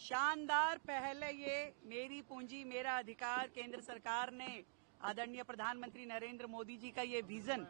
शानदार पहल है ये मेरी पूंजी मेरा अधिकार। केंद्र सरकार ने आदरणीय प्रधानमंत्री नरेंद्र मोदी जी का ये विजन,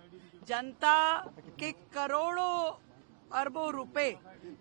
जनता के करोड़ों अरबों रुपए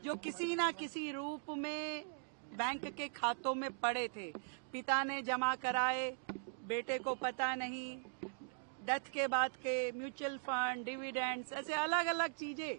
जो किसी ना किसी रूप में बैंक के खातों में पड़े थे, पिता ने जमा कराए, बेटे को पता नहीं, डेथ के बाद के म्यूचुअल फंड, डिविडेंड्स, ऐसे अलग अलग चीजें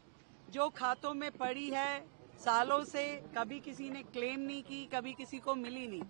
जो खातों में पड़ी है सालों से, कभी किसी ने क्लेम नहीं की, कभी किसी को मिली नहीं।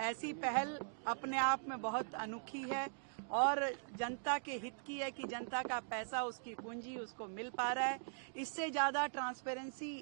ऐसी पहल अपने आप में बहुत अनोखी है और जनता के हित की है कि जनता का पैसा, उसकी पूंजी उसको मिल पा रहा है। इससे ज्यादा ट्रांसपेरेंसी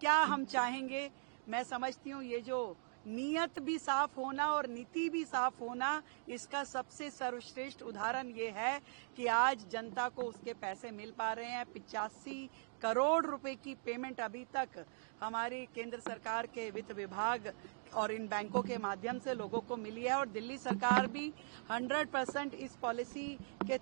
क्या हम चाहेंगे। मैं समझती हूँ ये जो नीयत भी साफ होना और नीति भी साफ होना, इसका सबसे सर्वश्रेष्ठ उदाहरण ये है कि आज जनता को उसके पैसे मिल पा रहे हैं। 85 करोड़ रुपए की पेमेंट अभी तक हमारी केंद्र सरकार के वित्त विभाग और इन बैंकों के माध्यम से लोगों को मिली है और दिल्ली सरकार भी 100% इस पॉलिसी के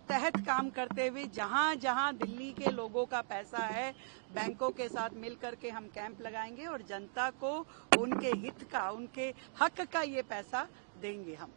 तहत काम करते हुए जहां जहां दिल्ली के लोगों का पैसा है, बैंकों के साथ मिलकर के हम कैंप लगाएंगे और जनता को उनके हित का, उनके हक का ये पैसा देंगे हम।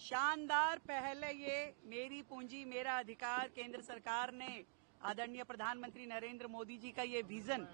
शानदार पहल है ये मेरी पूंजी मेरा अधिकार। केंद्र सरकार ने आदरणीय प्रधानमंत्री नरेंद्र मोदी जी का ये विजन,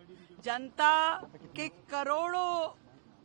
जनता के करोड़ों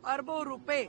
अरबों रुपए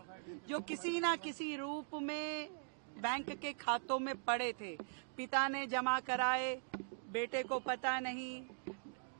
जो किसी ना किसी रूप में बैंक के खातों में पड़े थे, पिता ने जमा कराए, बेटे को पता नहीं,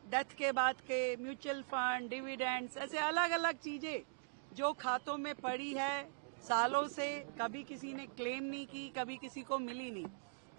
डेथ के बाद के म्यूचुअल फंड, डिविडेंड्स, ऐसे अलग अलग चीजें जो खातों में पड़ी है सालों से, कभी किसी ने क्लेम नहीं की, कभी किसी को मिली नहीं।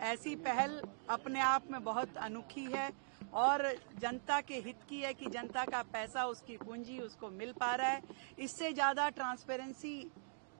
ऐसी पहल अपने आप में बहुत अनोखी है और जनता के हित की है कि जनता का पैसा, उसकी पूंजी उसको मिल पा रहा है। इससे ज्यादा ट्रांसपेरेंसी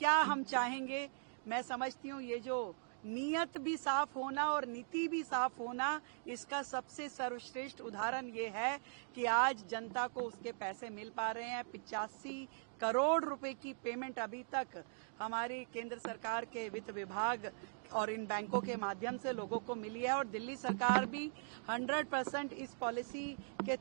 क्या हम चाहेंगे। मैं समझती हूँ ये जो नीयत भी साफ होना और नीति भी साफ होना, इसका सबसे सर्वश्रेष्ठ उदाहरण ये है कि आज जनता को उसके पैसे मिल पा रहे हैं। 85 करोड़ रुपए की पेमेंट अभी तक हमारी केंद्र सरकार के वित्त विभाग और इन बैंकों के माध्यम से लोगों को मिली है और दिल्ली सरकार भी 100% इस पॉलिसी के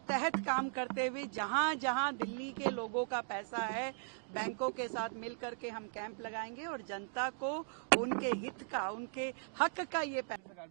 तहत काम करते हुए जहां जहां दिल्ली के लोगों का पैसा है, बैंकों के साथ मिलकर के हम कैंप लगाएंगे और जनता को उनके हित का, उनके हक का ये पैसा।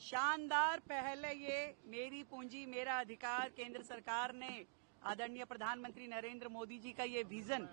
शानदार पहल है ये मेरी पूंजी मेरा अधिकार। केंद्र सरकार ने आदरणीय प्रधानमंत्री नरेंद्र मोदी जी का ये विजन,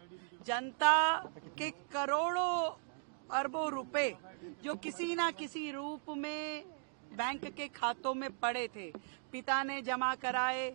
जनता के करोड़ों अरबों रुपए जो किसी ना किसी रूप में बैंक के खातों में पड़े थे, पिता ने जमा कराए,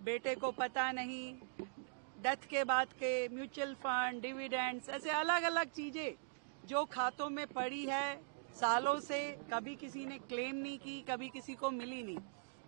बेटे को पता नहीं, डेथ के बाद के म्यूचुअल फंड, डिविडेंड्स, ऐसे अलग अलग चीजें जो खातों में पड़ी है सालों से, कभी किसी ने क्लेम नहीं की, कभी किसी को मिली नहीं।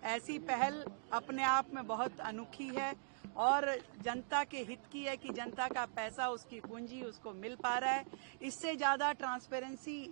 ऐसी पहल अपने आप में बहुत अनोखी है और जनता के हित की है कि जनता का पैसा, उसकी पूंजी उसको मिल पा रहा है। इससे ज्यादा ट्रांसपेरेंसी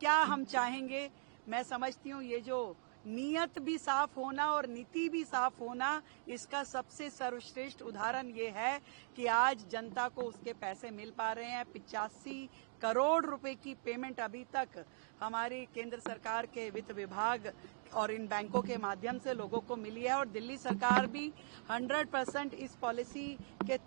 क्या हम चाहेंगे। मैं समझती हूँ ये जो नीयत भी साफ होना और नीति भी साफ होना, इसका सबसे सर्वश्रेष्ठ उदाहरण ये है कि आज जनता को उसके पैसे मिल पा रहे हैं। 85 करोड़ रुपए की पेमेंट अभी तक हमारी केंद्र सरकार के वित्त विभाग और इन बैंकों के माध्यम से लोगों को मिली है और दिल्ली सरकार भी 100% इस पॉलिसी के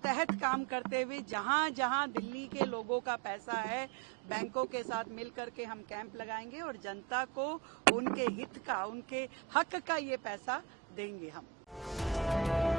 तहत काम करते हुए जहां जहां दिल्ली के लोगों का पैसा है, बैंकों के साथ मिलकर के हम कैंप लगाएंगे और जनता को उनके हित का, उनके हक का ये पैसा देंगे हम।